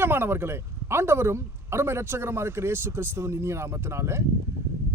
பிரியமானவர்களே, ஆண்டவரும் அருமை இரட்சகரமாக இருக்கிற இயேசு கிறிஸ்துவின் இனிய நாமத்தினாலே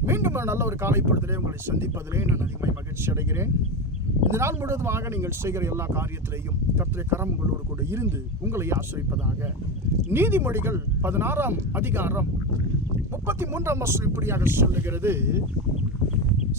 மீண்டும் நல்ல ஒரு காலை பொழுதிலே உங்களை சந்திப்பதிலே நான் அதிகமாக மகிழ்ச்சி அடைகிறேன். இந்த நாள் முழுவதுமாக நீங்கள் செய்கிற எல்லா காரியத்திலேயும் கர்த்தருடைய கரம் உங்களோடு கூட இருந்து உங்களை ஆசிரிப்பதாக. நீதிமொழிகள் 16ஆம் அதிகாரம் 33ஆம் வசனம் இப்படியாக சொல்லுகிறது,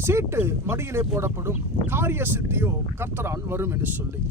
சீட்டு மடியிலே போடப்படும், காரிய சித்தியோ கர்த்தரால் வரும் என்று சொல்லி.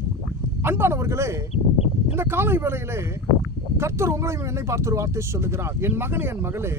அன்பானவர்களே, இந்த காலை வேளையிலே கர்த்தர் உங்களையும் என்னை பார்த்து ஒரு வார்த்தை சொல்லுகிறார். என் மகனே, என் மகளே,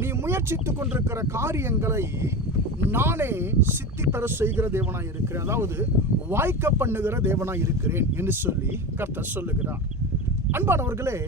நீ முயற்சித்துக் கொண்டிருக்கிற காரியங்களை நானே சித்தி பெற செய்கிற தேவனாய் இருக்கிறேன், அதாவது வாய்க்க பண்ணுகிற தேவனாய் இருக்கிறேன் என்று சொல்லி கர்த்தர் சொல்லுகிறார். அன்பானவர்களே,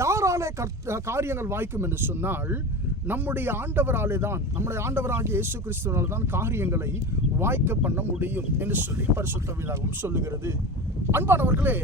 யாராலே காரியங்கள் வாய்க்கும் என்று சொன்னால் நம்முடைய ஆண்டவராலே தான், நம்முடைய ஆண்டவராகிய இயேசு கிறிஸ்துவினால் தான் காரியங்களை வாய்க்க பண்ண முடியும் என்று சொல்லி பரிசுத்த வேதாகமம் சொல்லுகிறது. அன்பானவர்களே,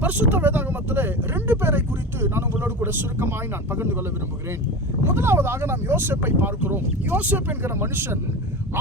பரிசுத்த வேதாகமத்தில் 2 பேரை குறித்து நான் உங்களோடு கூட சுருக்கமாய் நான் பகிர்ந்து கொள்ள விரும்புகிறேன். முதலாவதாக நாம் யோசேப்பை பார்க்கிறோம். யோசேப் என்கிற மனுஷன்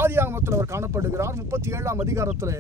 ஆதியாகமத்தில் அவர் காணப்படுகிறார். 37ஆம் அதிகாரத்தில்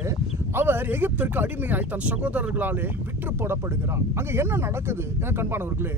அவர் எகிப்திற்கு அடிமையாய் தன் சகோதரர்களாலே விற்று போடப்படுகிறார். அங்கே என்ன நடக்குது எனக்கு அன்பானவர்களே?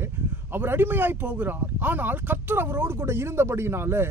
அவர் அடிமையாய் போகிறார். ஆனால் கர்த்தர் அவரோடு கூட இருந்தபடியினாலே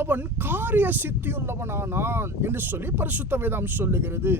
அவன் காரிய சித்தியுள்ளவனானான் என்று சொல்லி பரிசுத்த வேதம் சொல்லுகிறது.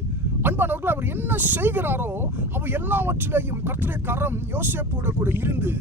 அன்பானவர்கள், அவர் என்ன செய்கிறாரோ அவர் எல்லாவற்றிலேயும் கர்த்தருடைய கரம் யோசேப்போடு கூட இருந்து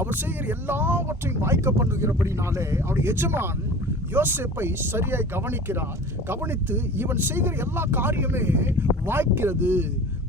அவர் செய்கிற எல்லாவற்றையும் வாய்க்க பண்ணுகிறபடினாலே அவருடைய எஜமான் யோசேப்பை சரியாய் கவனிக்கிறார். கவனித்து இவன் செய்கிற எல்லா காரியமே வாய்க்கிறது,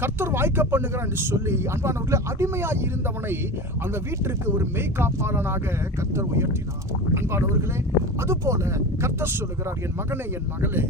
கர்த்தர் வாய்க்க பண்ணுகிறார் என்று சொல்லி அன்பானவர்களே, அடிமையாய் இருந்தவனை அந்த வீட்டிற்கு ஒரு மெய்காப்பாளனாக கர்த்தர் உயர்த்தினார். அன்பானவர்களே, அதுபோல கர்த்தர் சொல்லுகிறார், என் மகனே, என் மகளே,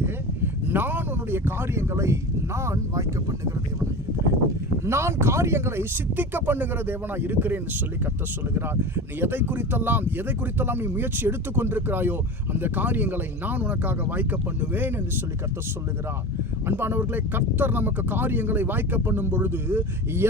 நான் உன்னுடைய காரியங்களை நான் வாய்க்க பண்ணுகிற தேவனாய் இருக்கிறேன், நான் காரியங்களை சித்திக்க பண்ணுகிற தேவனாய் இருக்கிறேன் என்று சொல்லி கர்த்தர் சொல்லுகிறார். நீ எதை குறித்தெல்லாம் நீ முயற்சி எடுத்துக்கொண்டிருக்கிறாயோ அந்த காரியங்களை நான் உனக்காக வாய்க்க பண்ணுவேன் என்று சொல்லி கர்த்தர் சொல்லுகிறார். அன்பானவர்களே, கர்த்தர் நமக்கு காரியங்களை வாய்க்க பண்ணும் பொழுது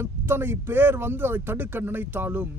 எத்தனை பேர் அதை தடுக்க நினைத்தாலும்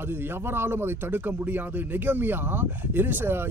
அது எவராலும் அதை தடுக்க முடியாது. நெகேமியா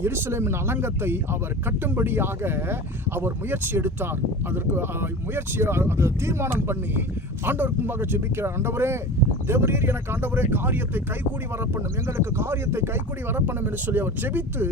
எருசலேமின் அலங்கத்தை அவர் கட்டும்படியாக அவர் முயற்சி எடுத்தார். அதற்கு அதை தீர்மானம் பண்ணி ஆண்டவருக்கு முன்பாக ஜெபிக்கிறார். ஆண்டவரே, தேவரீர் எனக்கு ஆண்டவரே காரியத்தை கைகூடி வரப்பண்ணும், எங்களுக்கு காரியத்தை கைகூடி வரப்பண்ணும் என்று சொல்லி அவர் ஜெபித்து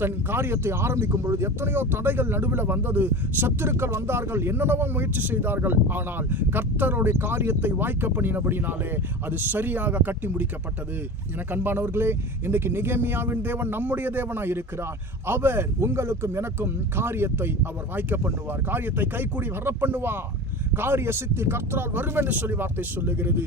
தன் காரியத்தை ஆரம்பிக்கும் பொழுது எத்தனையோ தடைகள் நடுவில் வந்தது. சத்துருக்கள் வந்தார்கள், என்னென்னவோ முயற்சி செய்தார்கள். ஆனால் கர்த்தருடைய காரியத்தை வாய்க்க பண்ணினபடினாலே அது சரியாக கட்டி முடிக்கப்பட்டது. எனக்கு அன்பானவர்களே, இன்றைக்கு நெகேமியாவின் தேவன் நம்முடைய தேவனாய் இருக்கிறார். அவர் உங்களுக்கும் எனக்கும் காரியத்தை அவர் வாய்க்க பண்ணுவார், காரியத்தை கைகூடி வரப்பண்ணுவார். காரிய சித்தி கர்த்தரால் வரும் என்று சொல்லி வார்த்தை சொல்லுகிறது.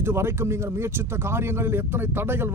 இதுவரைக்கும் நீங்கள் முயற்சித்த காரியங்களில் எத்தனை தடைகள்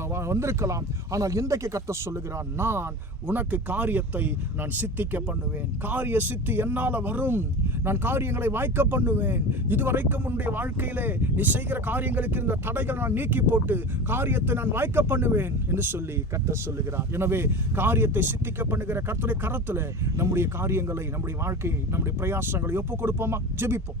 வந்திருக்கலாம். ஆனால் இன்றைக்கு கர்த்தர் சொல்லுகிறார், நான் உனக்கு காரியத்தை நான் சித்திக்க பண்ணுவேன், காரிய சித்தி என்னால் வரும், நான் காரியங்களை வாய்க்க பண்ணுவேன். இதுவரைக்கும் உன்னுடைய வாழ்க்கையிலே நீ செய்கிற காரியங்களுக்கு இருந்த தடைகள் நான் நீக்கி போட்டு காரியத்தை நான் வாய்க்க பண்ணுவேன் என்று சொல்லி கர்த்தர் சொல்லுகிறார். எனவே காரியத்தை சித்திக்க பண்ணுகிற கர்த்தருடைய கரத்தில் நம்முடைய காரியங்களை, நம்முடைய வாழ்க்கையை, நம்முடைய பிரயாசங்களை ஒப்புக் கொடுப்போமா? ஜெபிப்போம்.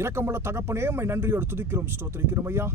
இரக்கமுள்ள தகப்பனே, உம்மை நன்றியோடு துதிக்கிறோம், ஸ்தோத்திரிக்கிறோம் ஐயா.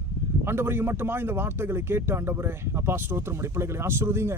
ஆண்டவரையும் மட்டுமா இந்த வார்த்தைகளை கேட்டு ஆண்டவரே அப்பா ஸ்தோத்திரம், பிள்ளைகளை ஆசீர்வதிங்க.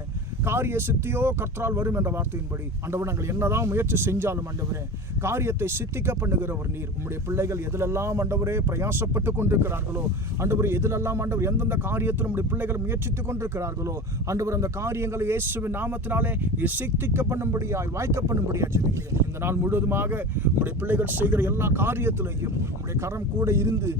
காரிய சித்தியோ கர்த்தரால் வரும் என்ற வார்த்தையின்படி ஆண்டவர் நாங்கள் என்னதான் முயற்சி செஞ்சாலும் ஆண்டவரே காரியத்தை சித்திக்க பண்ணுகிறவர் நீர். உம்முடைய பிள்ளைகள் எதிலெல்லாம் ஆண்டவரே பிரயாசப்பட்டு கொண்டிருக்கிறார்களோ ஆண்டவரே, எதிலெல்லாம் ஆண்டவர் எந்தெந்த காரியத்தில் நம்முடைய பிள்ளைகள் முயற்சித்துக் கொண்டிருக்கிறார்களோ ஆண்டவர், அந்த காரியங்களை இயேசுவின் நாமத்தினாலே சித்திக்க பண்ணும்படியாய், வாய்க்க பண்ணும்படியாய் ஜெபிக்கிறேன். இந்த நாள் முழுவதுமாக உம்முடைய பிள்ளைகள் செய்கிற எல்லா காரியத்திலையும் உம்முடைய கரம் கூட இருந்து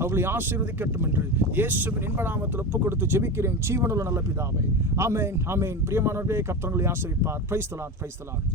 அவர்களை ஆசீர்வதிக்கட்டும் என்று இயேசுவின் இன்ப நாமத்தில் ஒப்புக் கொடுத்து ஜெபிக்கிறேன், ஜீவனுள்ள நல்ல பிதாவே. ஆமென், ஆமென். பிரியமானவர்களே, கர்த்தர் உங்களை ஆசீர்வதிப்பார். Praise the Lord, praise the Lord.